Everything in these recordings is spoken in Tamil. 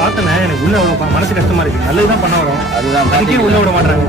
பார்த்தனே எனக்கு உள்ள மனசு கஷ்டமா இருக்கு. நல்லதுதான் பண்ண வரோம், அதுதான் அதுக்கே உள்ள விட மாட்டாங்க.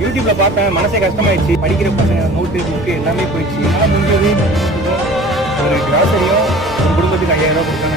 யூடியூப்ல பார்த்தேன், மனசே கஷ்டமாயிடுச்சு. படிக்கிற பசங்க நோட்டு புக்கு எல்லாமே போயிடுச்சு. முடிஞ்சது ஒரு கிராசரியும் ஒரு குடும்பத்துக்கு 5000 ரூபா கொடுத்தாங்க.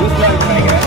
யூஸ்ஃபுல்லாக இருக்குன்னு நினைக்கிறேன்.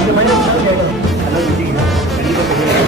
இந்த மாதிரி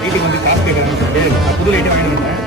வீட்டுக்கு வந்து காசு கேட்கறாங்க சொல்லிட்டு நான் புது லைட்டே வாங்கிட்டு வந்தேன்.